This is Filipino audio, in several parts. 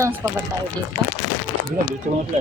Entrance pa ba tayo dito? Bilang, dito mga sila.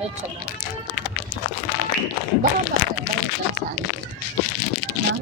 Let's go. Baka ba lang saan? Ha?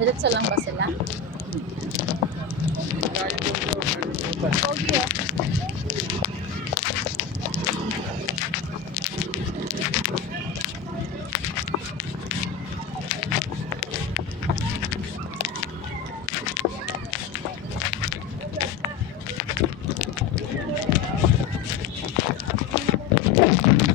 Diretso lang ba sila? Pogi ah.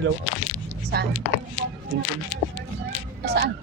Hello. Saan? Tingin. Saan?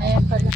Ayan pala.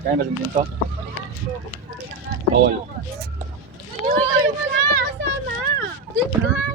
Kaya na rin dito? Bawal.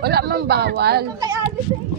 Wala mang bawal.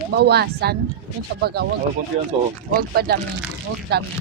Bawasan. Yung sa baga, Ako kunti lang to. wag pa dami. Wag dami.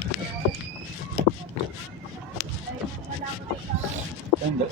Ganda.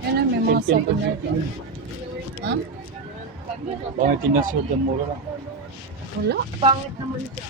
Yan na, may mga souvenir din. Ha? Bangay tinasod ang mura lang. Wala. Pangit naman siya.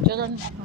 Diyan ako.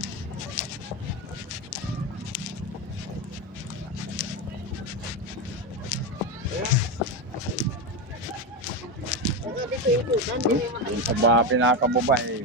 Sa mga pinakababae.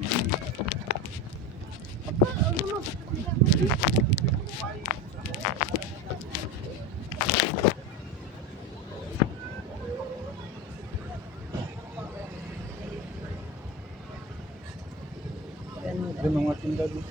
Doon ang mga tinda doon.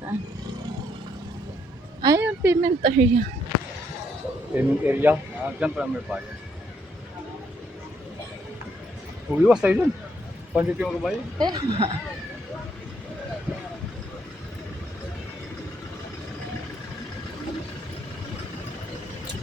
Saan? Ayun, payment area. Payment area. Diyan pala may bayan. Iwas tayo dun. Pandit yung rubayan. Eh,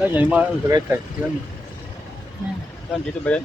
Yan, yung mga sa right side. Yan. yan. Yan, dito ba yan?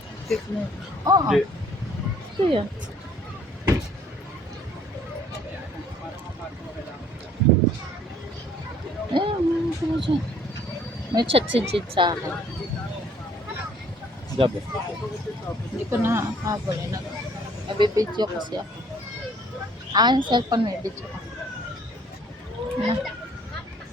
Oo. Hindi. Ito yan. Eh, may sila dyan. May chat si Jid sa akin. Sabi. Hindi ko nakakabol. Nabibidyo kasi ako. Yung cellphone may video ko.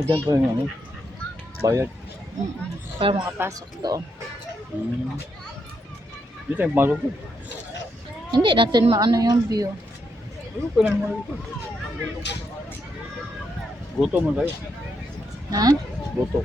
Dyan pala yung ano. Bayad. Para makapasok doon. Dito yung pumasok ko. Hindi natin maano yung view. Ano pa lang mo dito? Goto mo tayo. Ha? Goto.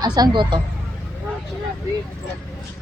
Asan go to?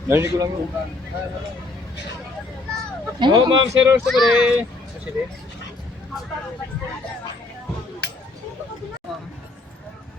Narinig ko lang yun. Oh, ma'am, sir, sabi.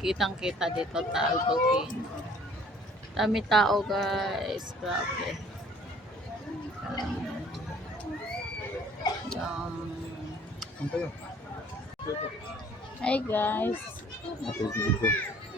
Kitang-kita dito, Taal Volcano. Dami tao, guys. Grabe. Ano tayo? Hi, guys. Okay, dito.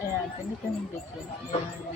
Ayan, pindutin yung video. Ayan.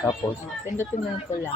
Tapos, Pindutin mo yung pula.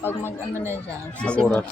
Pag mag-ano na dyan, mag-oras.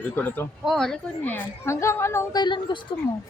Dito na to. Oo, likod niya yan. Hanggang ano, kailan gusto mo.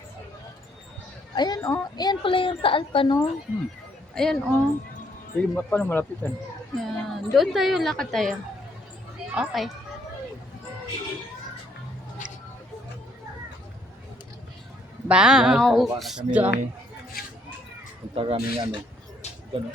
Ayan, oh. Ayan pala yung Taal pa, no? Ayan, oh. Sige, paano malapitan? Ayan. Doon tayo, lakad tayo. Okay. Bow! Pababa na kami. Punta kami ano. Gano'n.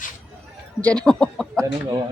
Diyan, oh. Gano'n, gawa.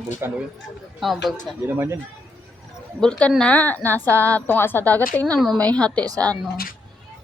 Volcano yun. Oh, bulkan. Hindi naman yan. Bulkan na, nasa tunga sa dagat. Tingnan mo, may hati sa ano.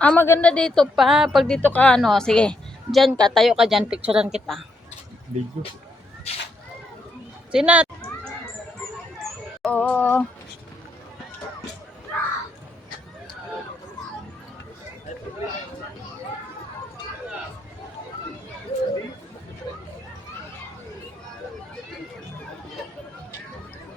Maganda dito pa. Pag dito ka, ano, sige. Diyan ka, tayo ka dyan. Picturean kita. Video. Sinat. Oh.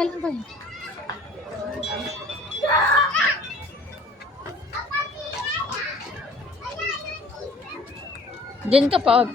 Okay lang ba yun? Diyan ka pa.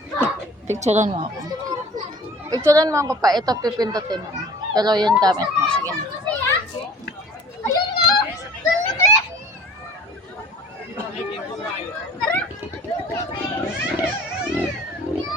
Picturean mo ako. Picturean mo ako pa. Ito pipindutin mo. Pero yun gamit mo. Sige na.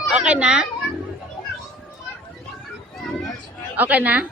Okay na? Okay na?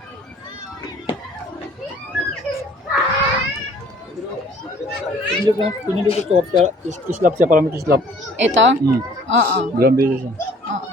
Pinili ko ito, pero kislap siya, parang may kislap. Ito? Hmm. Oo. Bilang beses siya. Oo.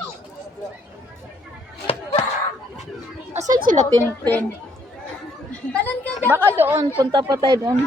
Asan sila Tintin? Baka doon. Punta pa tayo doon.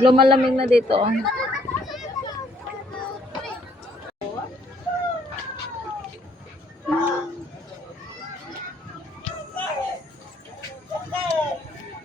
Lumalamig na dito. Oh.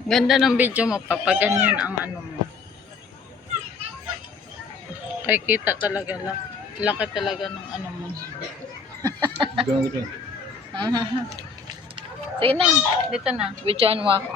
Ganda ng video mo, papa. Ganyan ang ano mo. Kaya kita talaga. Laki talaga ng ano mo. Ganun ito. Sige na. Dito na. Videoan mo ako.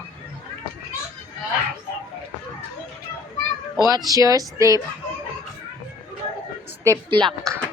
What's your step lock?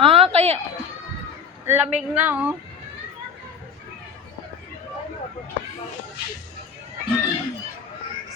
Ah, kaya lamig na oh.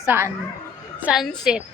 Saan? Sunset.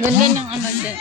Ganda ng ano dyan.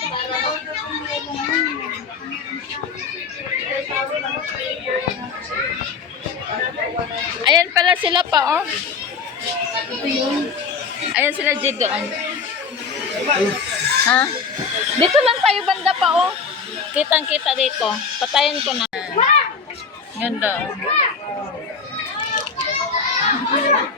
Ayan pala sila pa, oh. Ayan sila doon. Ha? Dito lang tayo banda pa, oh. Kitang-kita dito. Patayin ko na. Ganda.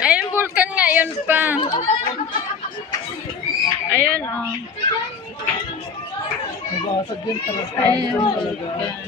Ayun, vulkan nga, yun pa. Ayun, oh. Ayun, vulkan.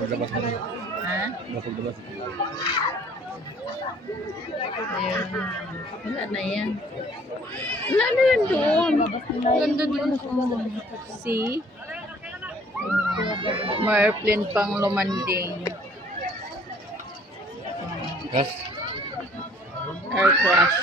Paglabas na rin. Ha? Paglabas. Ayun. Wala na yan. Wala na yan doon. Ganda doon. See? May airplane pang lumanding. Gas. Air crash.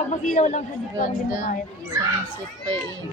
Pag masilaw lang siya, di pa hindi Ganda. makaya. Sunset pa eh.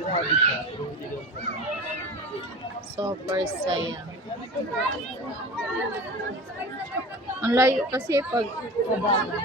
Super saya. Ang layo kasi pag ano,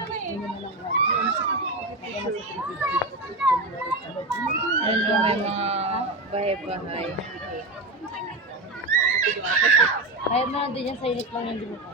may mga bahay-bahay. Kaya mo lang din yan sa init lang yung dibuka.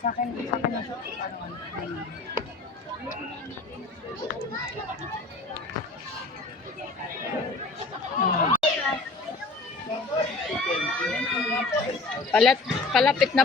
Sa akin na siya.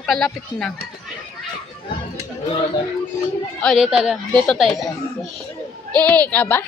Palapit na. Oh, dito tayo. Ka ba?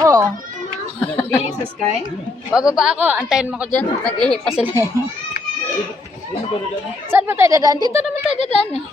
Oo. Hindi sa sky? Bababa ako. Antayin mo ko dyan. Nag-ihi pa sila. Saan ba tayo dadaan? Dito naman tayo dadaan eh.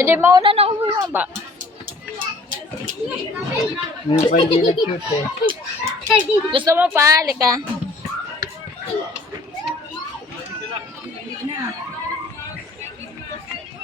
Hindi, mauna na ako bumaba. Hindi pa hindi nag-shoot eh. Gusto mo pa? Halika.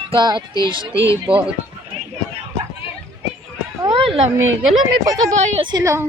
Cottage table. Ah, lamig. Alam, may pagkabayo sila.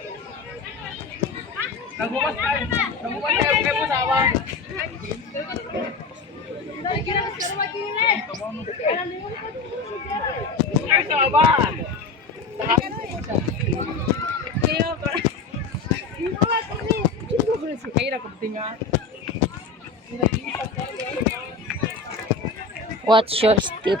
What's your step?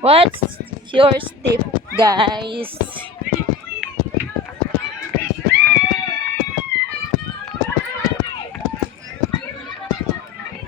What's your step, guys?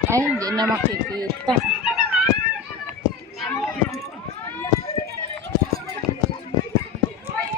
Ay, hindi na makikita.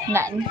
Nan.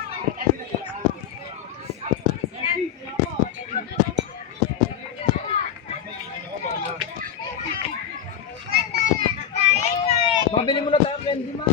Mabili mo na tayo candy, ma.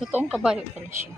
Totoong kabayo pala siya.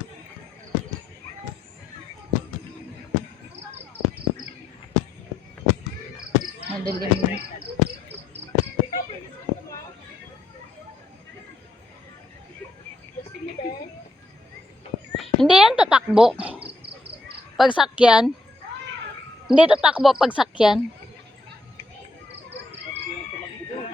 Madilim. Hindi yan tatakbo. Pagsakyan. Hindi tatakbo pagsakyan.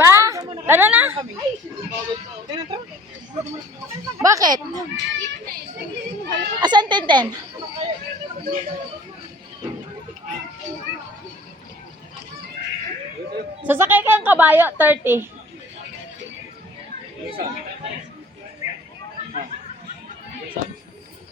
Pa, tara na. Bakit? Asan Tintin? Sasakay kang kabayo, 30.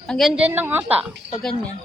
Hanggang dyan lang ata. Pag ganyan.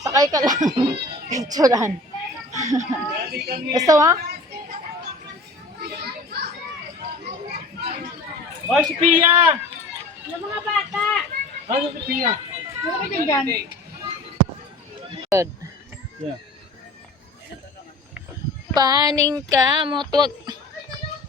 Sakay ka lang. Picturean. Gusto mo? Hoy, si Pia! Yung mga bata. Ano si Pia? Ano ka dyan? Good. Yeah. Paning ka mo. Tuwag.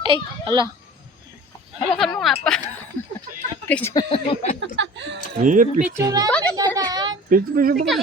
Ay, ala. Hawakan mo nga pa. Picture. Eh, Picture natin dadaan. Picture ka pa.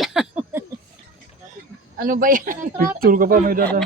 Ano ba yan? Picture ka pa, may dada.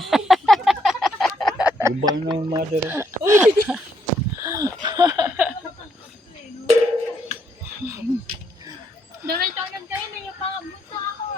Gubang na ang mother. Diretso nag kayo na yung pangabuta ako.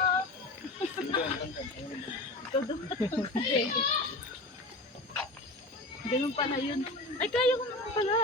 Ganun pala yun. Ay, kaya ko naman pala.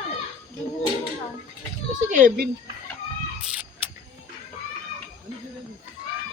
Si Kevin.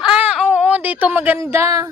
Ah, oo, dito maganda.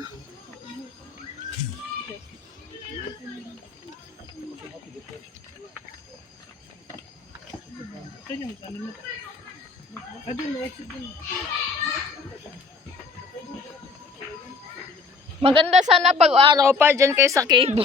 Maganda sana pag araw pa dyan kayo sa Cabo.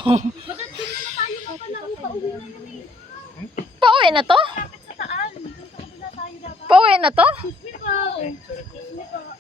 Pauwi na to? Pauwi na to?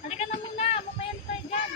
Halika na muna, mamaya na tayo dyan.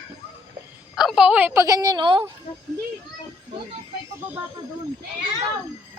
Ang pauwi pa ganyan oh. Hindi, doon may pababa ka doon.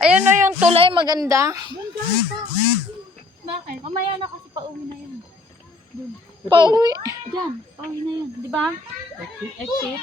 Ayun oh, yung tulay maganda. Doon dyan pa. Bakit? Mamaya na kasi pauwi na yun. Pauwi. Diyan, pauwi na yun. Di ba? Exit?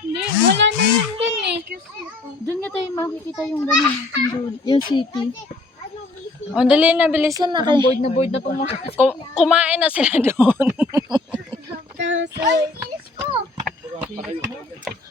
Hindi, wala na yun dun eh. Doon nga tayo makikita yung ganun. Yung city. O, dali na, bilisan na kayo. Board na pong mga. Kumain na sila doon.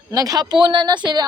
Naghapunan na sila.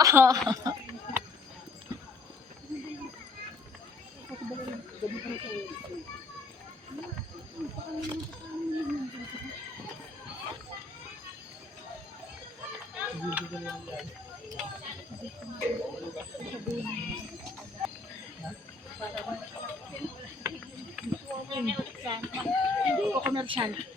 Hindi ko commercial.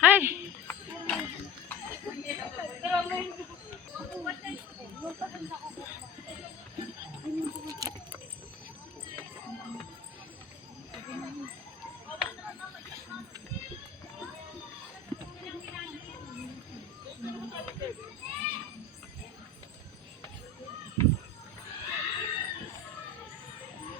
Hi.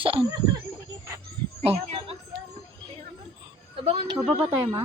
Saan? Oh, Pababa tayo, ma?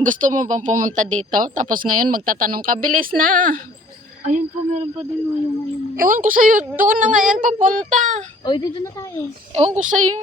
gusto mo bang pumunta dito? Tapos ngayon magtatanong ka, bilis na. Ayun po, meron pa din yung ayun. Ewan ko sa'yo, doon na nga yan papunta. Oy, dito na tayo. Ewan ko sa'yo.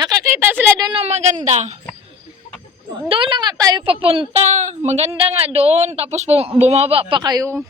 Nakakita sila doon ng maganda. Doon na nga tayo papunta. Maganda nga doon. Tapos bumaba pa kayo.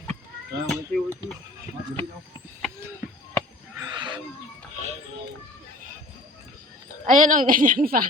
Ayan o, ganyan pa.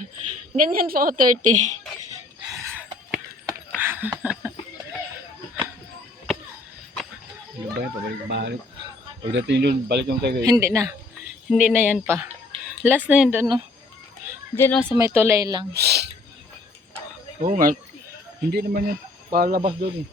Ganyan pa o, 30. Ano ba yan? Pabalik-balik. Pagdating doon, balik yung tayo. Hindi na. Hindi na yan pa. Last na yun doon, no? Diyan o, sa may tulay lang. Oo nga. Hindi naman yan palabas doon eh.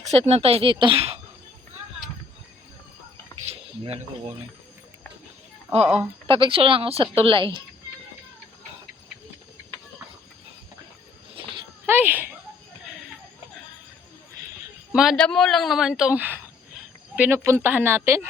Exit na tayo dito. Mga ko ko na. Oo. Papicture lang ako sa tulay. Ay! Mga damo lang naman itong pinupuntahan natin.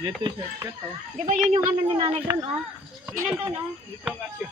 Dito yung shortcut oh. Di ba yun yung ano ni nanay doon, oh? Yun nandun, oh. Dito nga siya.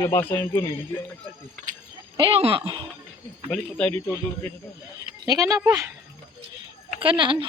Labasan yung doon eh. Hindi yung exit eh. Kaya nga. Balik pa tayo dito doon. Hindi ka na pa. Ka na ano.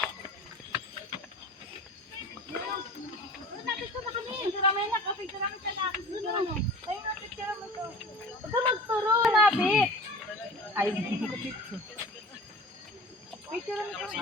Huwag ka magturo, lapit. Ay, picture mo kami.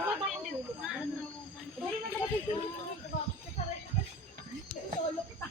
Dali na tayo picture. Solo kita.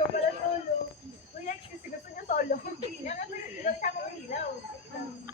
So, pala solo. Kuya, kasi gusto niya solo.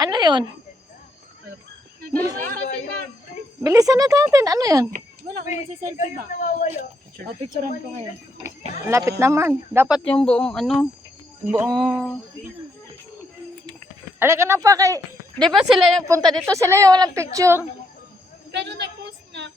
Ano yun? Bilisan na natin. Ano yun? Wala, kung magsiselfie ba? O, picturean ko kayo. Lapit naman. Dapat yung buong ano. Buong... Alay ka na pa kay... Di ba sila yung punta dito? Sila yung walang picture. Pero nag-post na.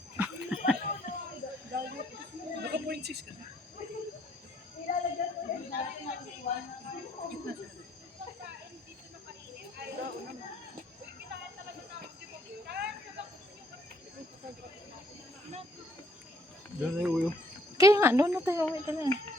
Doon na yung Kaya nga, doon na tayo. Wait na.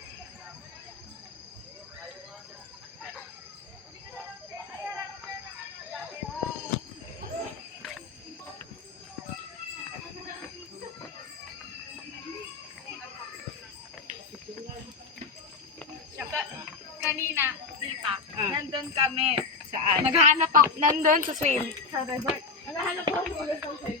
Kanina, tita, nandun kami. Saan? Naghahanap ako, nandun sa swim. Sa resort. Naghahanap ako sa cellphone.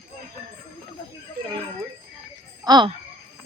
Oh.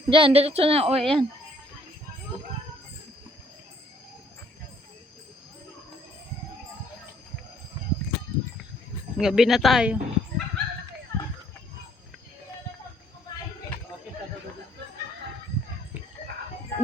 Diyan, diretso na. O, yan. Gabi na tayo.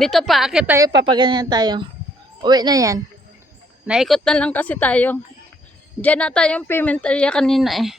Dito pa, akit tayo, papaganyan tayo. Uwi na yan. Naikot na lang kasi tayo. Diyan na tayong payment area kanina eh.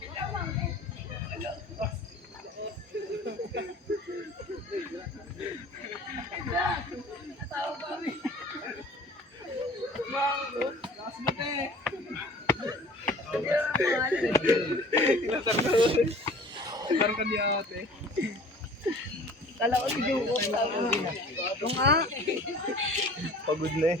pagod na eh.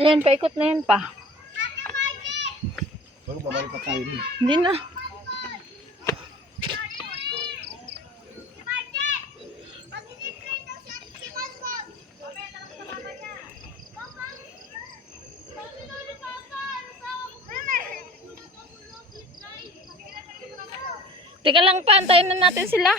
Ayan, paikot na yan pa. Pero babalik pa tayo rin. Hindi na. Teka lang pa, antayin na natin sila.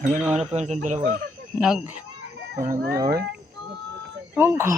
Ang ano hanap pa yung dalawa eh. Parang dalawa eh. Ongko.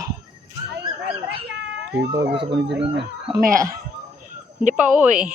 Iba gusto pa ni Dylan na. Mamaya. Hindi pa uwi.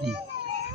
Hmm.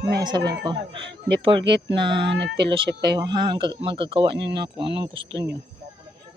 Mamaya sabihin ko. Hindi forget na nag-fellowship kayo ha. Magagawa niyo na kung anong gusto niyo.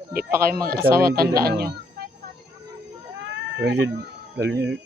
Hindi pa kayo mag-asawa, tandaan niyo. Pero yun, lalo niya,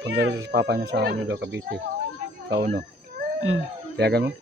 pagdara sa papa niya sa ano daw, Cavite. Sa Uno. Tiyagan mo?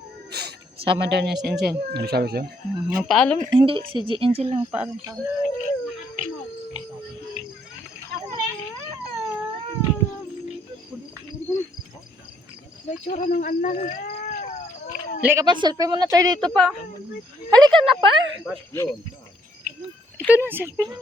Sama daw niya si Angel. Ano sabi siya? Yung paalam, hindi, si Angel lang paalam sa akin. May tsura ng anak. Halika pa, selfie muna tayo dito pa. Halika na pa. Ito na, selfie na.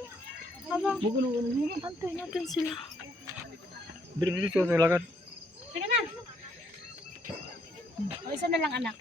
Antay natin sila. Dito siya lakad. Teka na. O, isa na lang anak.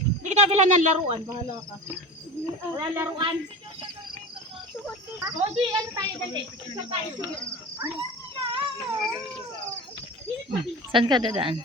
Hindi kita bilang ng laruan. Bahala ka. Wala laruan. O, di, ano tayo dali? Isa tayo. Saan ka dadaan?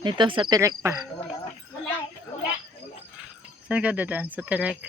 Dito sa Tirek pa. Wala. Wala. Saan ka dadaan? Sa Tirek.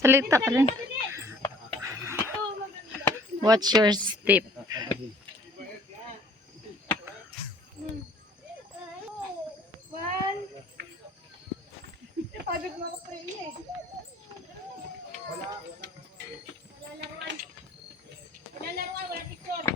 Salita ka rin. Watch your step. Pagod mo ako pa rin eh. Wala laruan. Wala picture.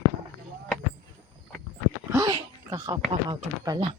Ay, kakapagod pala.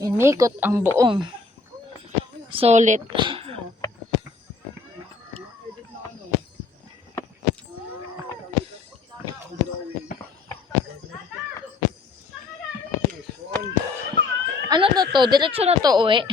Inikot ang buong solid. Ano na to? Diretso na to uwi.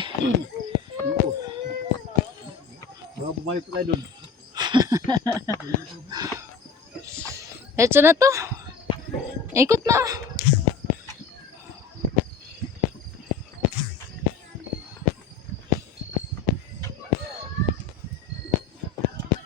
Baka bumalik tayo doon. Diretso na to. Ikot na.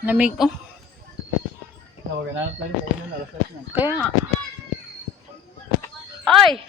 Lamig oh. Tawagan na tayo sa Uno na, alas na. Kaya nga. Ay!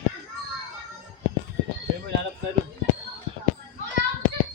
Kaya mo hinanap tayo doon.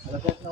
Alas na.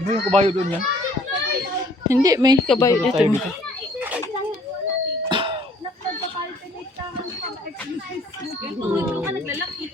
Ano yung kabayo doon yan? Hindi, may kabayo Dito dito. tayo dito. Ito ka naglalaki.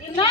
Diba?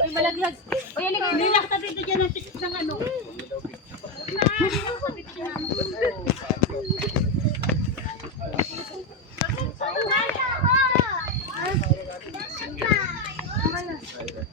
Uy, malaglag. Uy, halika. Hindi lang tabi ito dyan ng ano.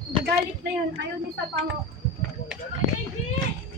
Nagalit na yun. Ayaw ni Sapango.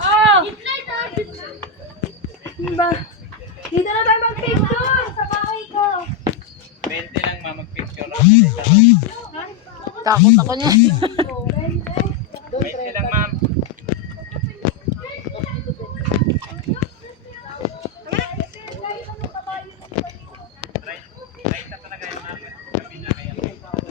Oh! Diba? Dito na tayo mag-picture sa bahay ko. Takot ako niya.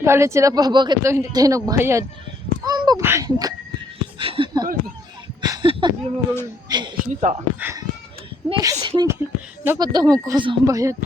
Galit sila pa, bakit daw hindi tayo nagbayad? Ang babayad ka. Hindi mo gawin sinita. Hindi kasi dapat daw magkusa ang bayad.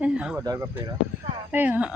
Ano ba, daga pera? Kaya nga.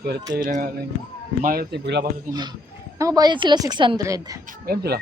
Pero tayo na nga lang. Mayo tayo, paglabas natin yun. Nakabayad sila 600. Ayun sila.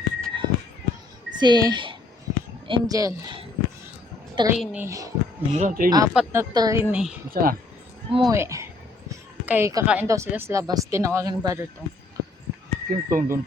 Si Angel, Trini, Minsan, train. 4 na train eh. Minsan na. Umuwi. Kay kakain daw sila sa labas. Tinawagan ni brother to. Yung tong doon.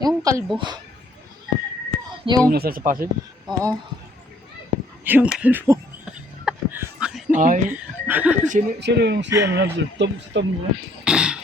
Yung kalbo. Yung Yung, nasa sa Pasig. oo. Yung kalbo. Ay, sino yung siya na Tom, si Tom mo?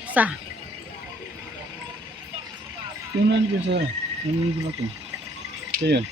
Sa. Yung nandiyan sa, nandiyan natin. So yun.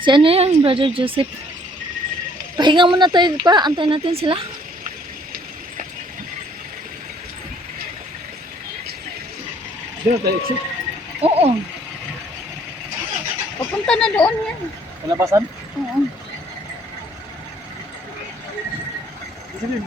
Si ano yan, Brother Joseph? Pahinga muna tayo pa. Antayin natin sila. Diyan na tayo exit. Oo. Papunta na doon yan. Palabasan? Oo. Sige.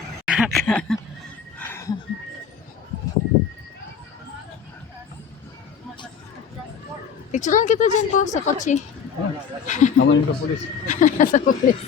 Picturean kita dyan po sa kotse. Naman yung pulis. Sa pulis.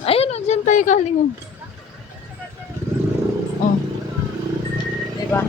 Ayun o, dyan tayo galing o. Oh. Diba?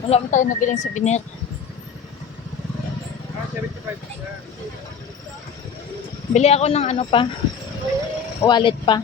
Wala mo tayo nabiling souvenir. Bili ako ng ano pa. Wallet pa.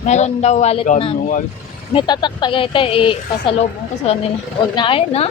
Meron daw wallet Gawin na. mo wallet. May tatak tagay tayo eh. Pasalubong ko sa kanila. Huwag na ay, na?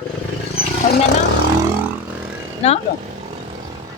Huwag na na? No?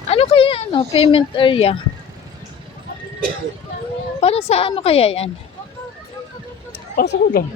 Ano kaya ano? Payment area? Para sa ano kaya yan? Pasok ko lang.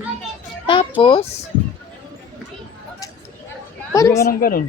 Tapos, para Hindi ka sa... nang ganun.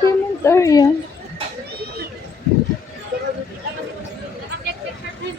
Payment area.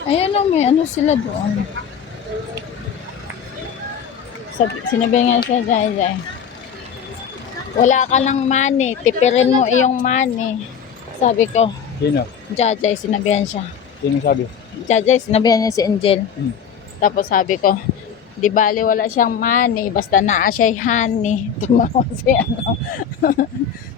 Ayan o, may ano sila doon. Sinabi nga siya, Jai. Wala ka ng money, tipirin mo iyong money. Sabi ko, Sino? Jajay, sinabihan siya. Sino sabi? Jajay, sinabihan niya si Angel. Hmm. Tapos sabi ko, di bali wala siyang money, basta naa siya'y honey. Tumawa si ano,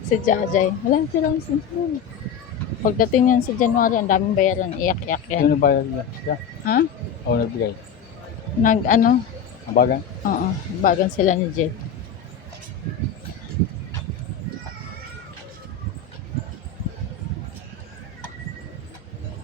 si Jajay. Wala silang sinunod. Pagdating yan sa January, ang daming bayaran, iyak-iyak yan. Sino bayad niya? Siya? Ha? Ako nagbigay. Nag-ano? Ang bagan? Oo, bagan sila ni Jed.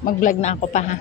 Mag-vlog na ako pa ha.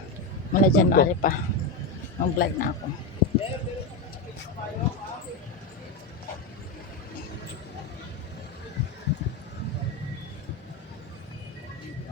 Mula January pa. Mag-vlog na ako.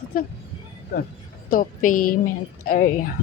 Ito. To payment area.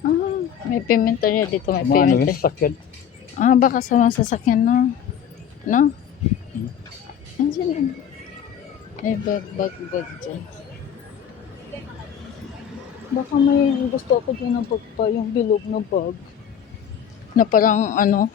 Ah, may payment area dito. May Mga ano payment yun? area. Sakyan? Ah, baka sa mga sasakyan no? No? Hmm. Andiyan yun. May bag dyan. Baka may gusto ako dyan ng bag pa, yung bilog na bag. Na parang ano.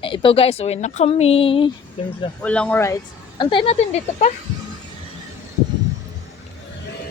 Ito guys, uwi na kami. Sino sila? Walang rides. Antayin natin dito pa.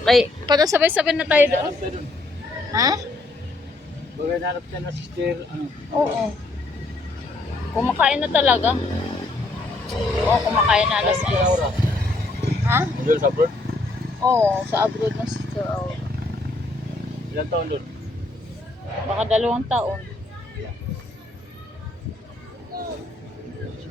Okay, para sabay-sabay na tayo doon. Ha? Bagay nanap siya na sister. Ano? Oo. Kumakain na talaga. Oo, kumakain na alas 6. Ha? Doon sa abroad? Oo, sa abroad na sister Aura. Ilang taon doon? Baka 2 taon.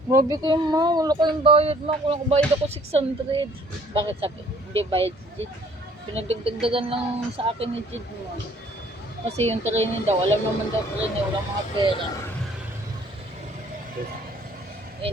Grabe ko yung ma, wala ko yung bayad ma. Kung ako bayad ako 600. Bakit sabi? Hindi bayad si Jid. Pinagdagdagan lang sa akin ni Jid mo. Kasi yung training daw, alam naman daw training, walang mga pera.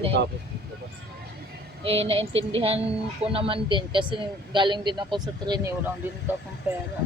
Tapos. Naintindihan ko naman din kasi galing din ako sa training, walang din daw akong pera.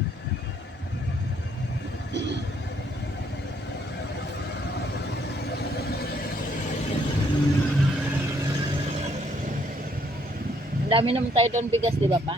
Ang dami naman tayo doon bigas, di ba pa?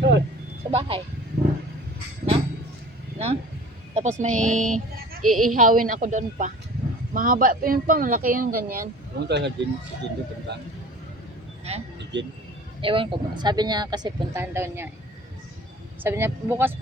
Doon. Sa bahay. Na? Na? Tapos may iihawin ako doon pa. Mahaba pa yun pa, malaki yung ganyan. Pumunta na Jin. Si Jin doon punta. Ha? Si Jin. Ewan ko ba? Sabi niya kasi puntahan daw niya. Sabi niya bukas,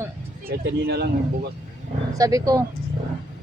Kahit kanina lang bukas. sabi ko,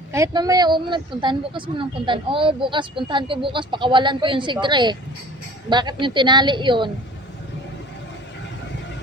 kahit mamaya huwag mo nagpuntahan, bukas mo nang puntahan. Oo, bukas, puntahan ko bukas, pakawalan ko yung sigre. Bakit niyo tinali yun?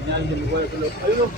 Pinali din ko sa loob. Ayun.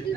Ano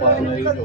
pa ano dito?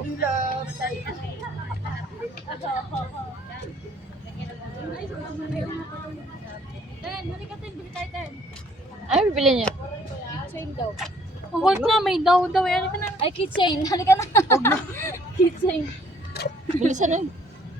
Ten, halika Ten, bili tayo Ten. Ano bibili niyo? Chain daw. Oh, hold na, may daw. Halika na. Ay, keychain. Halika na. Keychain. Bilisan na yun.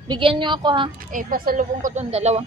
Bigyan niyo ako ha. Eh, pasalubong ko tong dalawa.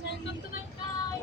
Welcome to my car.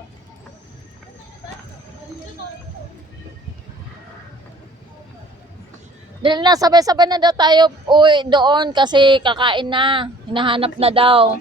Dahil na, sabay-sabay na daw tayo uwi doon kasi kakain na. Hinahanap na daw.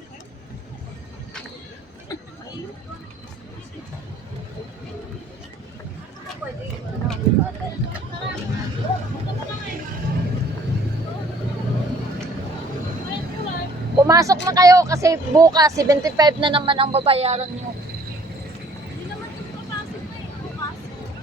Pumasok na kayo kasi bukas 75 na naman ang babayaran nyo.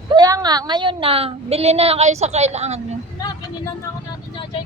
Kaya nga, ngayon na, bili na lang kayo sa kailangan nyo. Na, pinilan na ako natin na Jai.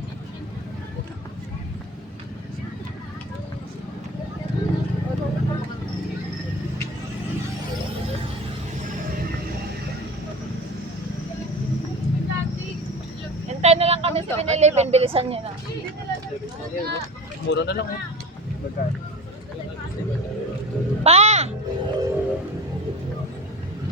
Hintayin na lang kami sa 7-Eleven, bilisan nyo na. Mura na lang. Pa!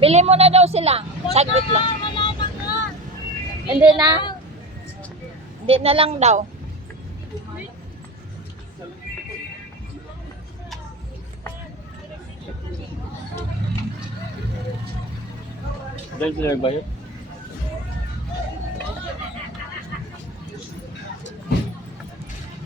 Bili mo na daw sila. Saglit lang. Hindi na. Hindi na lang daw. Dahil sila nagbayad?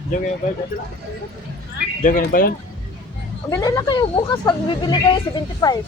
Diyan kayo bayad? Diyan kayo bayad? Bili na kayo bukas pag bibili kayo 75.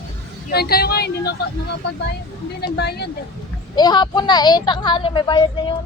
Ay, kayo nga, hindi nakapagbayad. Hindi nagbayad eh. Eh hapon na, eh tanghali may bayad na yun.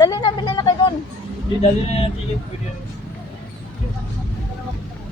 Dali na, bili na kayo doon. Hindi, dali na yung ticket.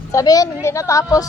Sabihin, hindi natapos.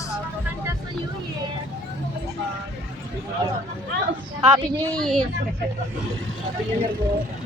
Happy New Year.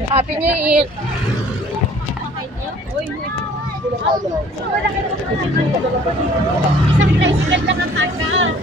Happy New Year. Isang tricycle lang ang kaka.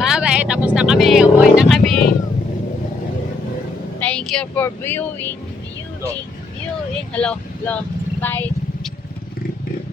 Bye-bye, tapos na kami. Umuwi na kami. Thank you for viewing. Hello. Bye.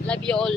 Love you all.